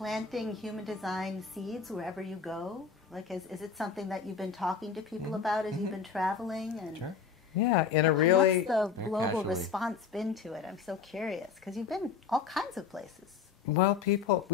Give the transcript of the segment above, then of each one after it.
planting human design seeds wherever you go? Like, is it something that you've been talking to people about as you've been traveling? And Sure. Yeah, in a really... what's the global casually. response been to it? I'm so curious, because you've been all kinds of places. Well, people,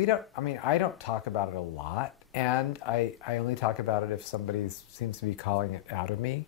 I don't talk about it a lot, and I only talk about it if somebody seems to be calling it out of me.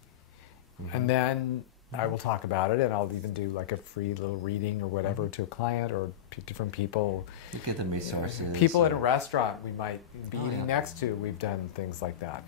And then I will talk about it, and I'll even do like a free little reading or whatever to a client or different people. You give them resources. People at a restaurant we might be eating next to, we've done things like that,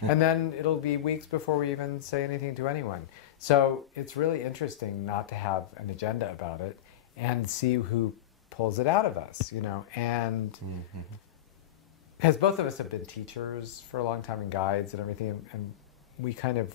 And then it'll be weeks before we even say anything to anyone. So it's really interesting not to have an agenda about it and see who pulls it out of us, and because both of us have been teachers for a long time and guides and everything, and we kind of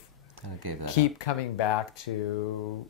keep coming back to,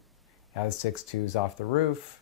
as 6'2s off the roof,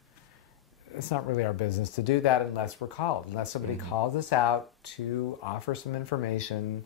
it's not really our business to do that unless we're called, unless somebody calls us out to offer some information.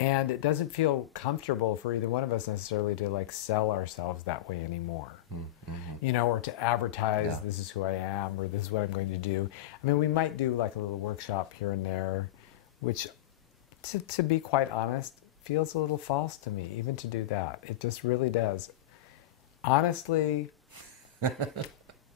And it doesn't feel comfortable for either one of us necessarily to like sell ourselves that way anymore, or to advertise this is who I am or this is what I'm going to do. I mean, we might do like a little workshop here and there, which, to be quite honest, feels a little false to me, even to do that. It just really does. Honestly,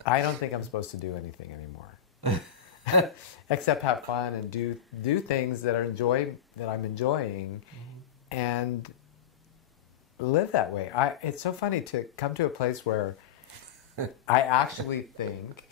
I don't think I'm supposed to do anything anymore. Except have fun and do things that I'm enjoying, and live that way. It's so funny to come to a place where I actually think,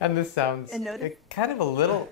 and this sounds kind of a little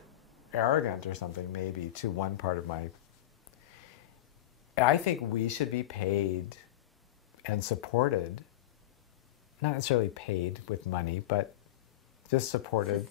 arrogant or something maybe to one part of my. I think we should be paid and supported, not necessarily paid with money, but just supported,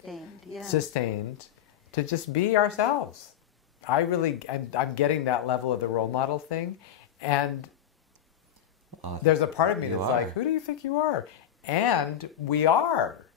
sustained, to just be ourselves. I'm getting that level of the role model thing, and there's a part of me that's like, who do you think you are? And we are.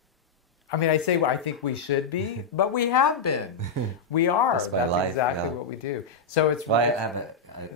I mean, I say I think we should be, but we have been. We are. That's exactly what we do. So it's. Well, I have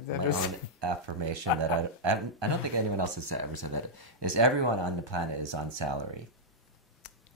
my own affirmation that I don't think anyone else has ever said that. Is everyone on the planet is on salary.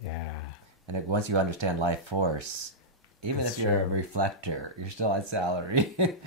Yeah. And once you understand life force, even if you're a reflector, you're still on salary.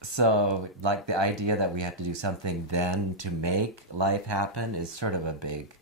So, like, the idea that we have to do something then to make life happen is sort of a big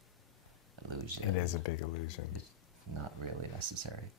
illusion. It is a big illusion. It's not really necessary.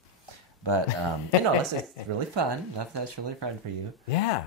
But, it's really fun. That's really fun for you. Yeah.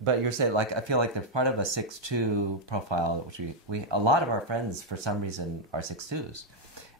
But you're saying, like, I feel like there's part of a 6'2" profile, which we a lot of our friends, for some reason, are 6'2s.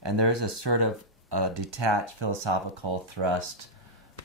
And there's a sort of detached philosophical thrust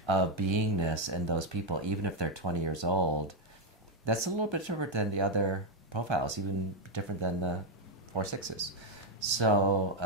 of beingness in those people, even if they're 20 years old. That's a little bit different than the other profiles, even different than the 4/6s. So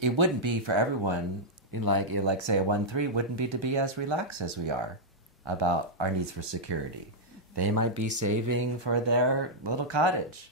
it wouldn't be for everyone, like say a 1/3 wouldn't be to be as relaxed as we are about our needs for security. They might be saving for their little cottage.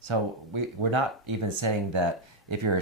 So we're not even saying that if you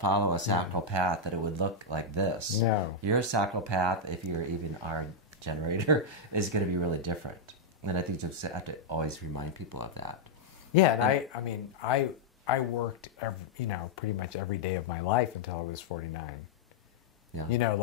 follow a sacral path that it would look like this. No. Your sacral path, if you're even our generator, is going to be really different. And I think you just have to always remind people of that. Yeah, and I worked pretty much every day of my life until I was 49. Yeah.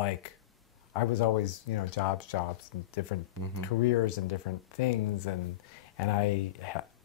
I was always, jobs, and different careers and different things, and I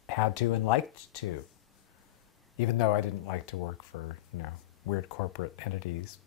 had to and liked to, even though I didn't like to work for, weird corporate entities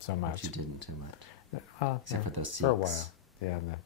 so much. But you didn't too much. Except for those seats. For a while. Yeah, and the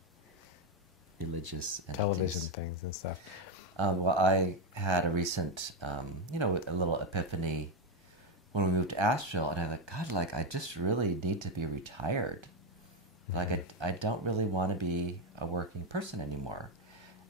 religious entities. Television things and stuff. Well, I had a recent, a little epiphany when we moved to Asheville, and I was like, God, I just really need to be retired. I don't really want to be a working person anymore.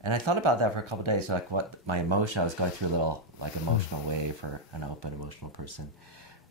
And I thought about that for a couple of days, what my emotion, I was going through a little, emotional wave for an open, emotional person.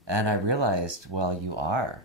And I realized, well, you are.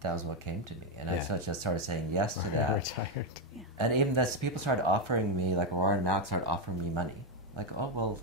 That was what came to me. And I just started saying yes to that. Retired. Yeah. And even as people started offering me, Aurora and Max started offering me money. Oh, well,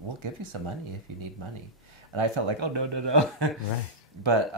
we'll give you some money if you need money. And I felt like, oh, no. Right. But,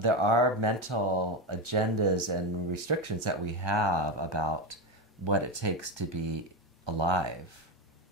there are mental agendas and restrictions that we have about what it takes to be alive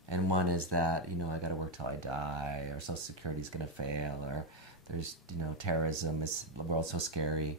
And one is that, I got to work till I die, or Social Security is going to fail, or there's, terrorism, the world's so scary,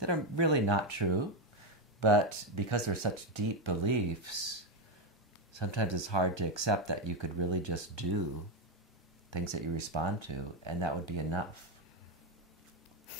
that are really not true. But because they're such deep beliefs, sometimes it's hard to accept that you could really just do things that you respond to, and that would be enough.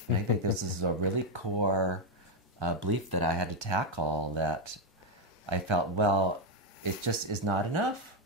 And I think this is a really core belief that I had to tackle, that I felt, well, it just is not enough.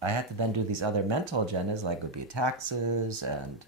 I had to then do these other mental agendas, like would be taxes and,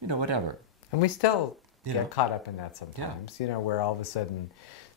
whatever. And we still get caught up in that sometimes, where all of a sudden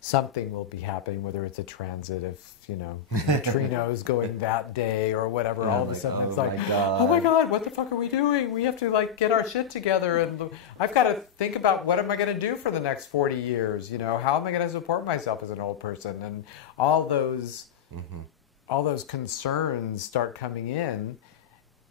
something will be happening, whether it's a transit of, neutrinos going that day or whatever. All of a sudden it's like, oh my God, what the fuck are we doing? We have to get our shit together, and I've got to think about what am I going to do for the next 40 years? How am I going to support myself as an old person? And all those concerns start coming in,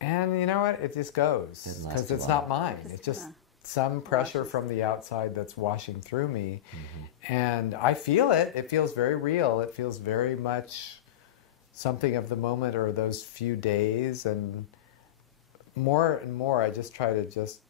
and you know what? It just goes, because it's not mine. It's just some pressure from the outside that's washing through me. And I feel it. It feels very real. It feels very much something of the moment, or those few days. And more I just try to just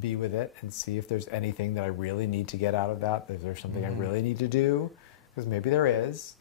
be with it and see if there's anything that I really need to get out of that. Is there something I really need to do? Because maybe there is.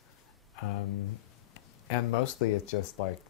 And mostly it's just like,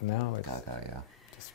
no, it's just...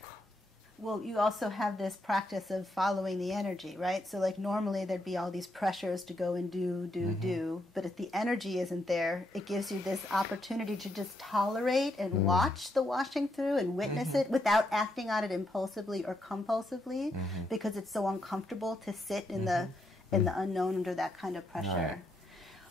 Well, you also have this practice of following the energy, right? So normally there'd be all these pressures to go and do, but if the energy isn't there, it gives you this opportunity to just tolerate and watch the washing through and witness it without acting on it impulsively or compulsively, because it's so uncomfortable to sit in the unknown under that kind of pressure. Right.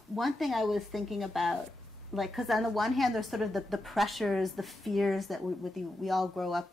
One thing I was thinking about, because on the one hand there's sort of the pressures, the fears that we all grow up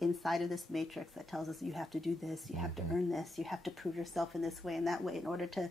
inside of this matrix that tells us you have to do this, you have to earn this, you have to prove yourself in this way and that way in order to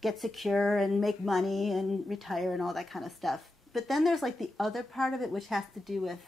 get secure and make money and retire and all that kind of stuff. But then there's the other part of it, which has to do with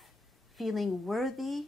feeling worthy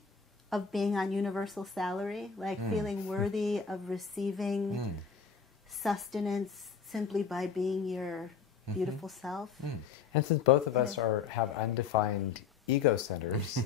of being on universal salary, feeling worthy of receiving sustenance simply by being your beautiful self. And since both of us have undefined ego centers,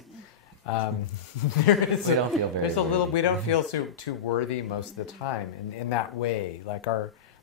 we don't feel very. We don't feel too worthy most of the time in that way.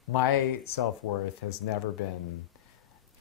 My self-worth has never been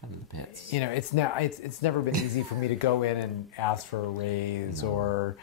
under the pits. It's never been easy for me to go in and ask for a raise or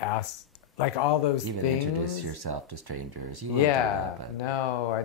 ask all those even things. Introduce yourself to strangers. You no,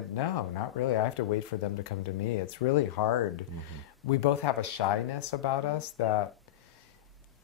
not really. I have to wait for them to come to me. It's really hard. We both have a shyness about us that.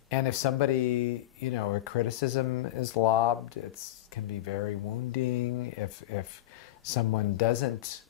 And if somebody, a criticism is lobbed, it can be very wounding. If someone doesn't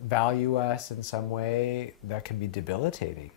value us in some way, that can be debilitating.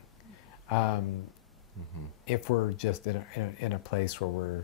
If we're just in a place where we're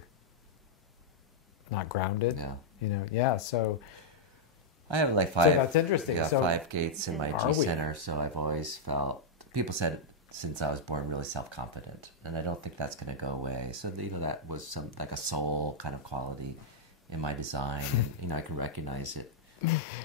not grounded, So I have 5. So that's interesting. Yeah, 5 gates in my G center. So I've always felt. People said, since I was born, really self-confident, and I don't think that's going to go away. So that was a soul kind of quality in my design, and I can recognize it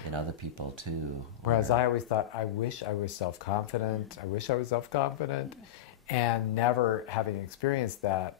in other people too. Whereas I always thought, I wish I was self-confident. And never having experienced that,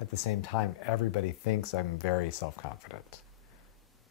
at the same time, everybody thinks I'm very self-confident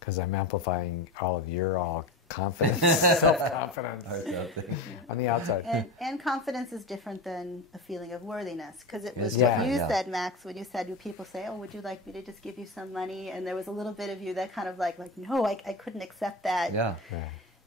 because I'm amplifying all of your confidence, self-confidence on the outside. And confidence is different than a feeling of worthiness, because it was what you said, Max, when you said, people say, oh, would you like me to just give you some money? And there was a little bit of you that kind of no, I couldn't accept that. Yeah.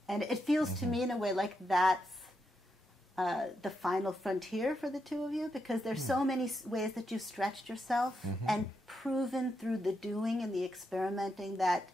And it feels to me in a way like that's the final frontier for the two of you, because there's so many ways that you stretched yourself and proven through the doing and the experimenting that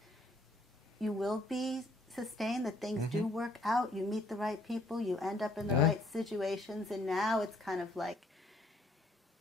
you will be sustained, that things do work out, you meet the right people, you end up in the right situations, and now it's kind of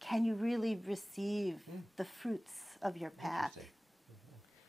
can you really receive the fruits of your path?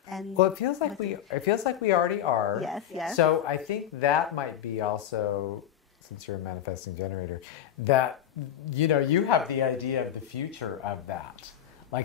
And it feels like we already are. Yes. So I think that might be also, since you're a manifesting generator, that you have the idea of the future of that.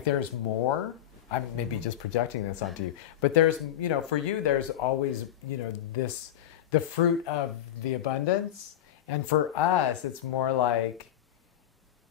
There's more. I'm maybe just projecting this onto you, but there's, for you, there's always, the fruit of the abundance. And for us, it's more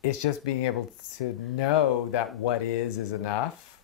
it's just being able to know that what is enough.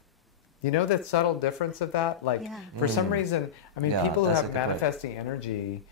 You know that subtle difference of that? Like, for some reason, I mean, Yeah, people who that's a have good point. manifesting energy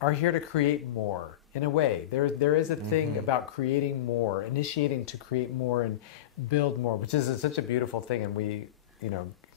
are here to create more. In a way, there is a thing about creating more, initiating to create more and build more, which is such a beautiful thing, and we,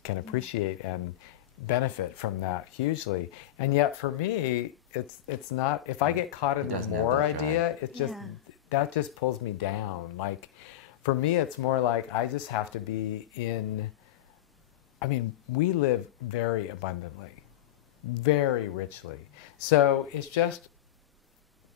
can appreciate and benefit from that hugely. And yet, for me, it's not. If I get caught in the doesn't have more that drive. idea, it just that just pulls me down. Like, for me, it's more like I just have to be in. I mean, we live very abundantly, very richly, so it's just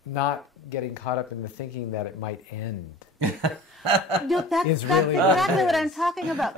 not getting caught up in the thinking that it might end. No, that's really exactly what I'm talking about.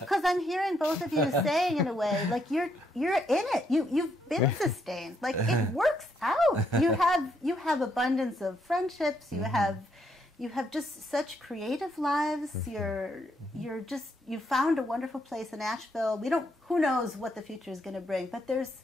Because I'm hearing both of you saying, in a way, like you're in it. You've been sustained. Like, it works out. You have abundance of friendships. You have just such creative lives. You found a wonderful place in Asheville. Who knows what the future is going to bring, but there's.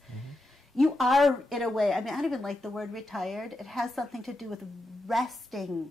You are, in a way, I mean, I don't even like the word retired. It has something to do with resting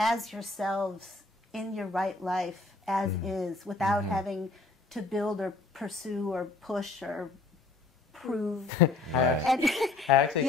as yourselves in your right life as is, without having to build or pursue or push or prove. I actually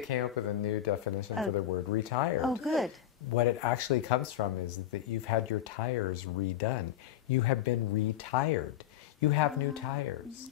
came up with a new definition for the word retired. Oh, good. What it actually comes from is that you've had your tires redone. You have been retired. You have new tires.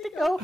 To go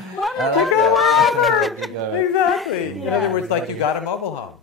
Exactly. In other words, like, you got a mobile home.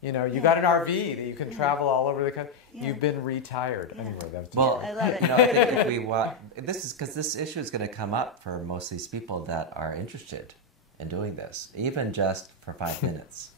You got an RV that you can travel all over the country. You've been retired. Anyway, that's well. I love it. I think if we want, this is because this issue is going to come up for most of these people that are interested in doing this, even just for 5 minutes.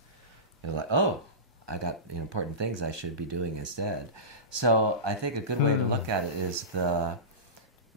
They're like, oh, I got important things I should be doing instead. So I think a good way to look at it is the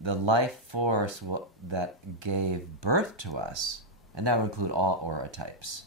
life force that gave birth to us, and that would include all aura types.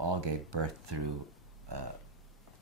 All gave birth through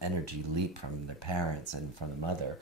energy leap from their parents and from the mother.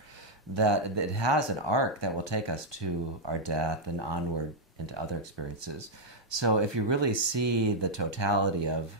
That it has an arc that will take us to our death and onward into other experiences. So if you really see the totality of,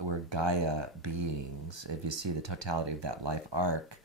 we're Gaia beings, if you see the totality of that life arc,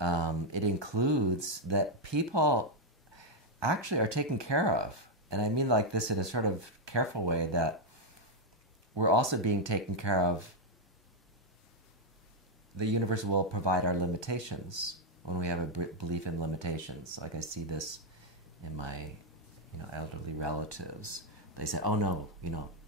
it includes that people actually are taken care of. And I mean like this in a sort of careful way, that we're also being taken care of. The universe will provide our limitations when we have a belief in limitations. Like, I see this in my elderly relatives. They say, oh no,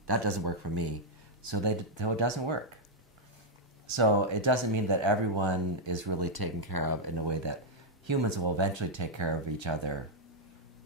that doesn't work for me. So it doesn't work. So it doesn't mean that everyone is really taken care of in a way that humans will eventually take care of each other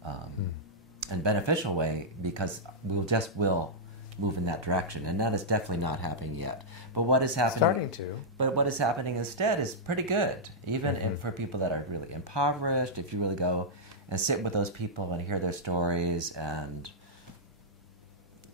in a beneficial way, because we'll move in that direction. And that is definitely not happening yet. But what is happening? Starting to. But what is happening instead is pretty good. Even for people that are really impoverished, if you really go and sit with those people and hear their stories and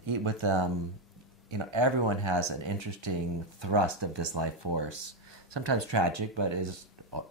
eat with them, everyone has an interesting thrust of this life force. Sometimes tragic, but is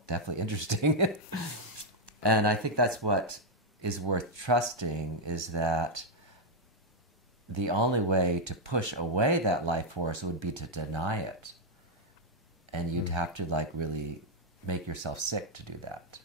definitely interesting. And I think that's what is worth trusting, is that the only way to push away that life force would be to deny it. And you'd have to really make yourself sick to do that.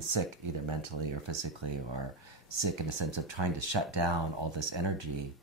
Sick either mentally or physically, or sick in the sense of trying to shut down all this energy.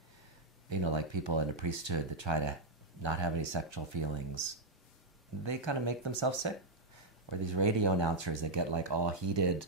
Like people in a priesthood that try to not have any sexual feelings, they kind of make themselves sick. Or these radio announcers that get all heated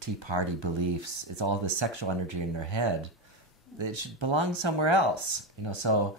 Tea Party beliefs. It's all the sexual energy in their head. It should belong somewhere else. So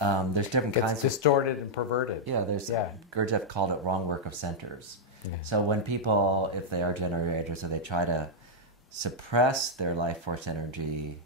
there's different kinds of... distorted and perverted. Yeah, Gurdjieff called it wrong work of centers. Yeah. So when people, if they are generators, so they try to suppress their life force energy,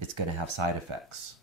it's going to have side effects.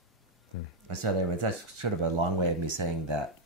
And so that's sort of a long way of me saying that,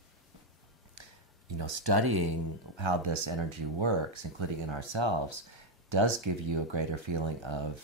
studying how this energy works, including in ourselves, does give you a greater feeling of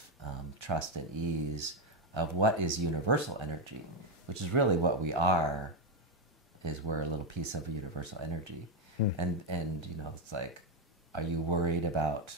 trust and ease of what is universal energy, which is really what we are. We're a little piece of a universal energy. And it's like, are you worried about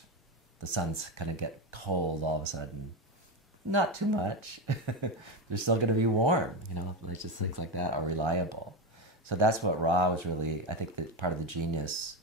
the sun's going to get cold all of a sudden? Not too much. They're still going to be warm, just things like that are reliable. So that's what Ra was really, I think that part of the genius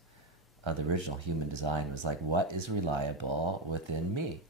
of the original human design was like, what is reliable within me?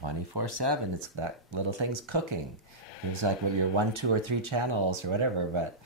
24/7, it's that little thing's cooking. It's like when you're 1, 2, or 3 channels or whatever, but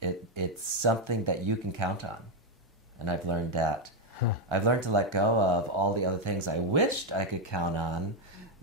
it's something that you can count on. And I've learned that. I've learned to let go of all the other things I wished I could count on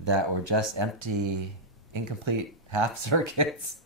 that were just empty, incomplete half circuits.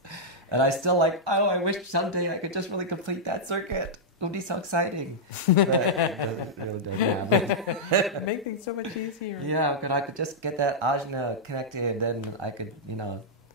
And I still like, oh, I wish someday I could just really complete that circuit. It would be so exciting. But it really doesn't happen. Make things so much easier. Yeah, but I could just get that ajna connected, then I could,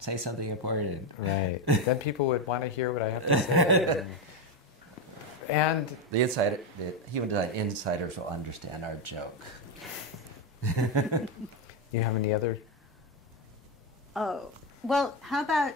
say something important. Right. Then people would want to hear what I have to say. And the human design insiders will understand our joke. You have any other? Oh, well, how about,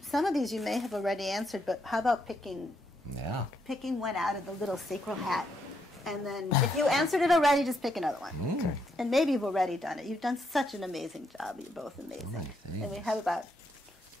some of these you may have already answered, but how about picking one out of the little sacral hat? And then if you answered it already, just pick another one. Okay. And maybe you've already done it. You've done such an amazing job. You're both amazing. And we have about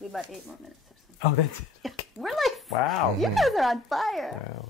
8 more minutes or something. Oh, that's it. We're like, wow. You guys are on fire. Wow.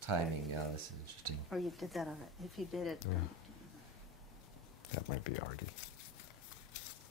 Timing, this is interesting. Or you did that already. If you did it. Yeah. That might be Artie.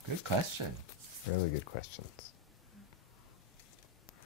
Good question. Really good questions.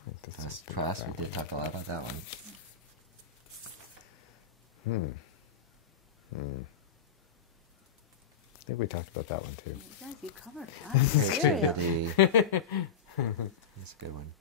I think this is Trust, we did talk a lot about that one. I think we talked about that one too. You guys, you covered it. That's a good one.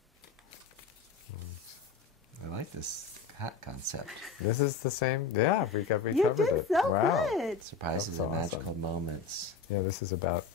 I like this hat concept. This is the same. Yeah, we covered it. You did so Wow. good. Surprises and magical moments. Yeah, this is about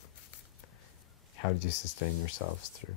how did you sustain yourselves through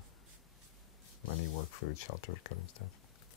money, work, food, shelter, kind of stuff.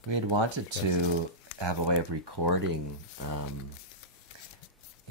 We had wanted to have a way of recording,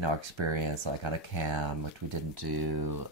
our experience, like on a cam, which we didn't do.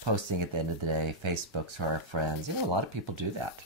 Posting at the end of the day, Facebooks for our friends. A lot of people do that.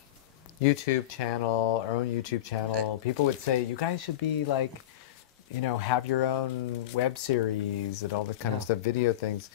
YouTube channel, our own YouTube channel. People would say, you guys should be like, have your own web series and all that kind of stuff, video things.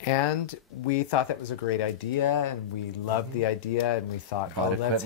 And we thought that was a great idea, and we loved the idea, and we thought, let's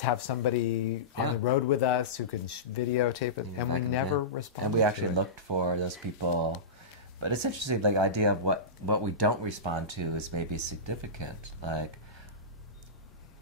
have somebody on the road with us who can videotape it, and we never responded. And we actually looked for those people, but it's interesting. Like, the idea of what we don't respond to is maybe significant. Like,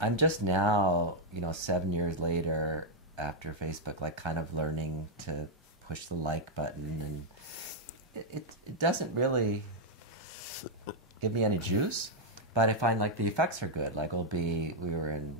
I'm just now, 7 years later after Facebook, like kind of learning to push the like button, and it doesn't really give me any juice, but I find like the effects are good. Like we were in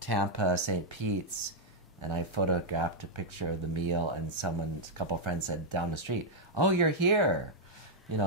Tampa, St. Pete's, and I photographed a picture of the meal, and a couple of friends said down the street, "Oh, you're here."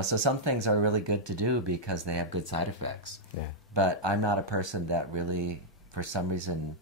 So some things are really good to do because they have good side effects. Yeah. But I'm not a person that really, for some reason,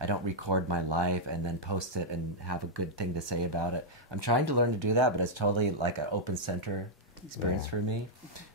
I don't record my life and then post it and have a good thing to say about it. I'm trying to learn to do that, but it's totally like an open center experience for me.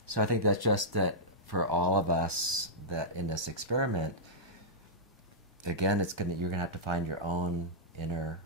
So I think that's just that for all of us that in this experiment, again, you're gonna have to find your own inner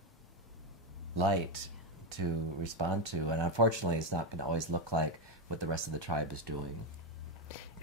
light to respond to, and unfortunately, it's not gonna always look like what the rest of the tribe is doing.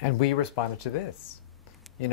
And we responded to this.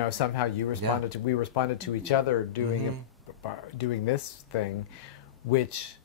Somehow you responded to. We responded to each other doing this thing, which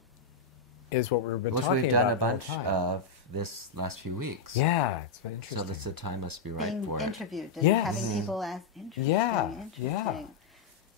is what we've been talking about. We've done a bunch of this last few weeks. Yeah, it's been interesting. So the time must be right for it. Being interviewed and Yes. having people ask, interesting. Yeah.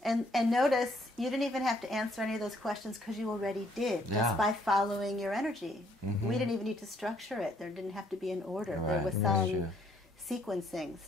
And notice, you didn't even have to answer any of those questions because you already did, just by following your energy. We didn't even need to structure it. There didn't have to be an order. Right. There was some sequencing,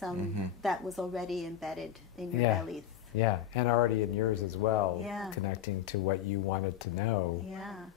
that was already embedded in your bellies. Yeah, and already in yours as well, connecting to what you wanted to know. Yeah.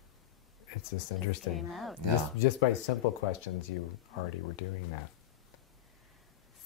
It's just interesting. Came out. Just by simple questions, you already were doing that.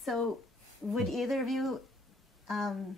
So, would either of you, and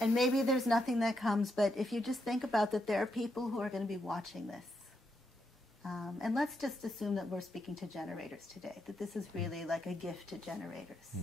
maybe there's nothing that comes, but if you just think about that there are people who are going to be watching this, and let's just assume that we're speaking to generators today, that this is really like a gift to generators.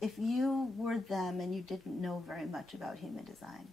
If you were them and you didn't know very much about human design,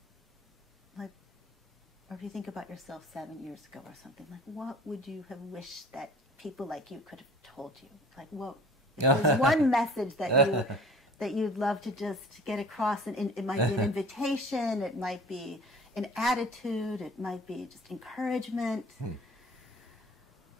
or if you think about yourself 7 years ago or something, like what would you have wished that people like you could have told you? Like what If there's one message that you'd love to just get across, and it might be an invitation, it might be an attitude, it might be just encouragement.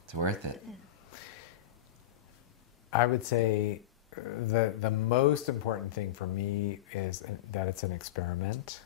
It's worth it. I would say the most important thing for me is that it's an experiment,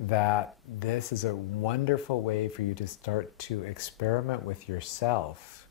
that this is a wonderful way for you to start to experiment with yourself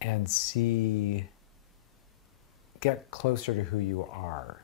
and get closer to who you are.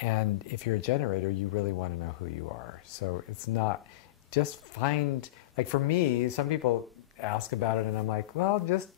And if you're a generator, you really want to know who you are. So it's not, just find, like for me, some people ask about it and I'm like, well, just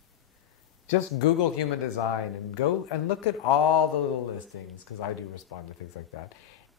Google human design and go and look at all the little listings, because I do respond to things like that,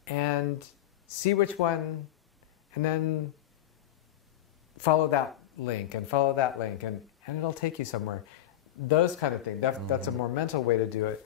and see which one, and then follow that link and follow that link, and it'll take you somewhere. Those kind of things. That's a more mental way to do it.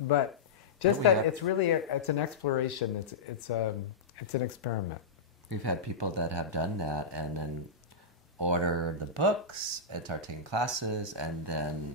But just that it's really it's an exploration. It's an experiment. We've had people that have done that and then order the books and start taking classes and then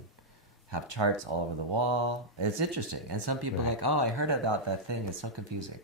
have charts all over the wall. It's interesting. And some people are like, oh, I heard about that thing. It's so confusing.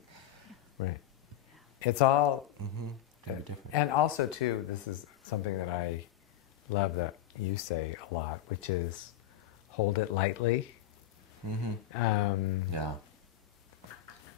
Right. It's all very different. And also, too, this is something that I love that you say a lot, which is hold it lightly. Yeah.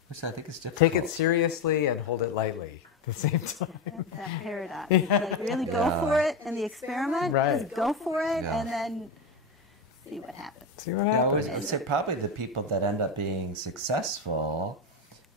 Which I think is difficult. Take it seriously and hold it lightly at the same time. That paradox. Like really go for it in the experiment. Right. Just go for it and then see what happens. See what happens. I would say probably the people that end up being successful,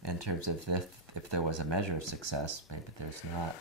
in terms of if there was a measure of success, maybe there's not,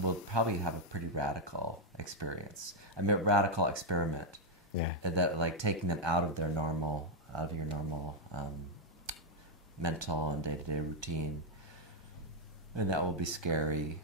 will probably have a pretty radical experience. I mean, radical experiment. Yeah. And that, like, taking them out of your normal mental and day-to-day routine. And that will be scary.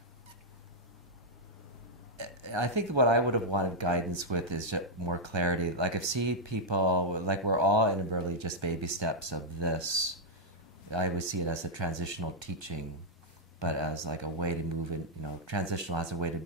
I think what I would have wanted guidance with is just more clarity. Like, if see people, like, we're all inadvertently just baby steps of this. I would see it as a transitional teaching, but as like a way to move in, transitional as a way to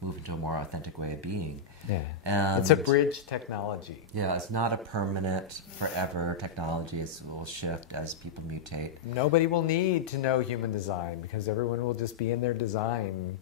move into a more authentic way of being. Yeah. And it's a bridge technology. Yeah, it's not a permanent, forever technology. It will shift as people mutate. Nobody will need to know human design because everyone will just be in their design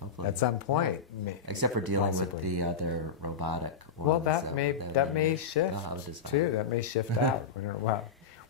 Hopefully. at some point. Yeah. Except for dealing with the other robotic ones. Well, that may shift too. That may shift out. We don't know. Wow.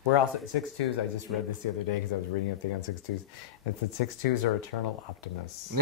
We're also 6-2s. I just read this the other day because I was reading a thing on 6-2s. It said 6-2s are eternal optimists.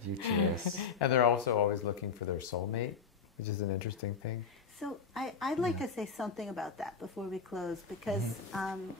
Futurist. And they're also always looking for their soulmate, which is an interesting thing. So I'd like to say something about that before we close, because, and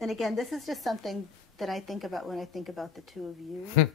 again, this is just something that I think about when I think about the two of you.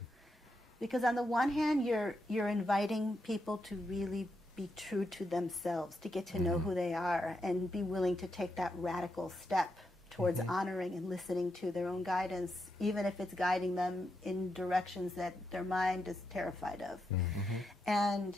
Because on the one hand, you're inviting people to really be true to themselves, to get to know who they are, and be willing to take that radical step towards honoring and listening to their own guidance, even if it's guiding them in directions that their mind is terrified of. And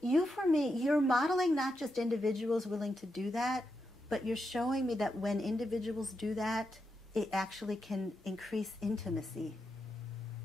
you, for me, you're modeling not just individuals willing to do that, but you're showing me that when individuals do that, it actually can increase intimacy.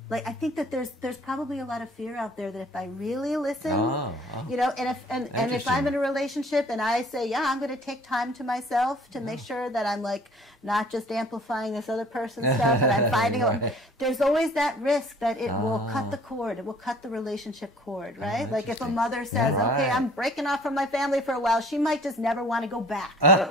Like, I think that there's probably a lot of fear out there that if I really listen, and if I'm in a relationship and I say, yeah, I'm going to take time to myself to make sure that I'm like not just amplifying this other person's stuff and I'm finding there's always that risk that it will cut the cord, it will cut the relationship cord, right? Like if a mother says, okay, I'm breaking off from my family for a while, she might just never want to go back, right?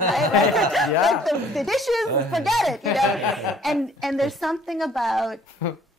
Like the dishes, forget it, and there's something about.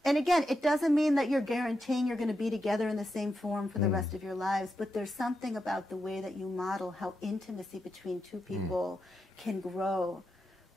And again, it doesn't mean that you're guaranteeing you're going to be together in the same form for the rest of your lives, but there's something about the way that you model how intimacy between two people can grow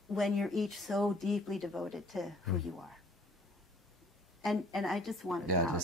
when you're each so deeply devoted to who you are. And I just wanted to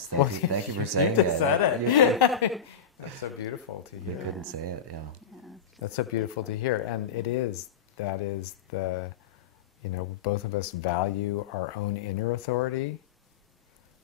thank you for saying you that. Said it. That's so beautiful to hear. You couldn't say it, That's so beautiful to hear. And that is the, both of us value our own inner authority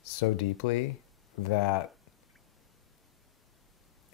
so deeply that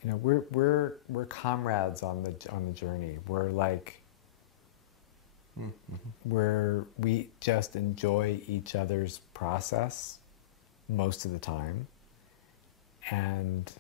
we're comrades on the journey. We're like we just enjoy each other's process most of the time, and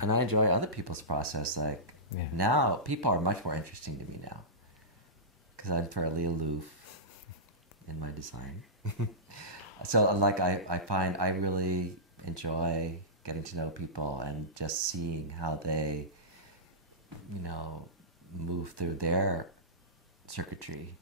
And I enjoy other people's process. Like, Yeah. now, people are much more interesting to me now. Because I'm fairly aloof in my design. So, like, I find I really enjoy getting to know people and just seeing how they, you know, move through their circuitry,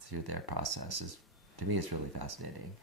through their processes. To me, it's really fascinating.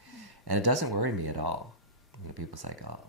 And it doesn't worry me at all. You know, people's like, oh,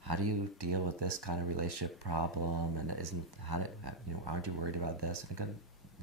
how do you deal with this kind of relationship problem? And aren't you worried about this? And I go,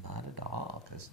not at all, because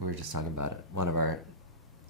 we were just talking about it. One of our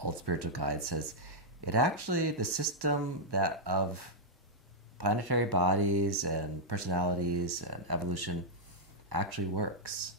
old spiritual guides says, it actually, the system that of planetary bodies and personalities and evolution actually works.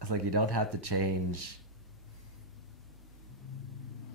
It's like you don't have to change,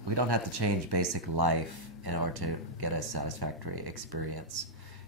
we don't have to change basic life in order to get a satisfactory experience.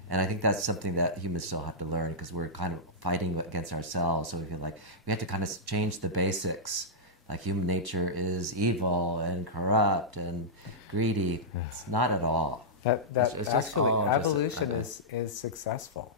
And I think that's something that humans still have to learn, because we're kind of fighting against ourselves. So we feel like we have to kind of change the basics. Like human nature is evil and corrupt and greedy. It's not at all. It's actually, evolution is successful.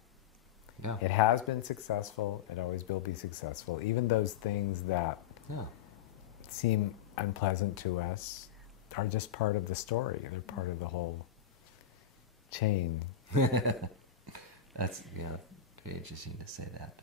Yeah. It has been successful. It always will be successful. Even those things that seem unpleasant to us are just part of the story. They're part of the whole chain. That's very interesting to say that.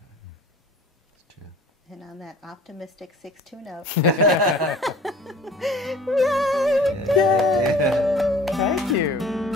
It's true. And on that optimistic 6-2 note. Thank you.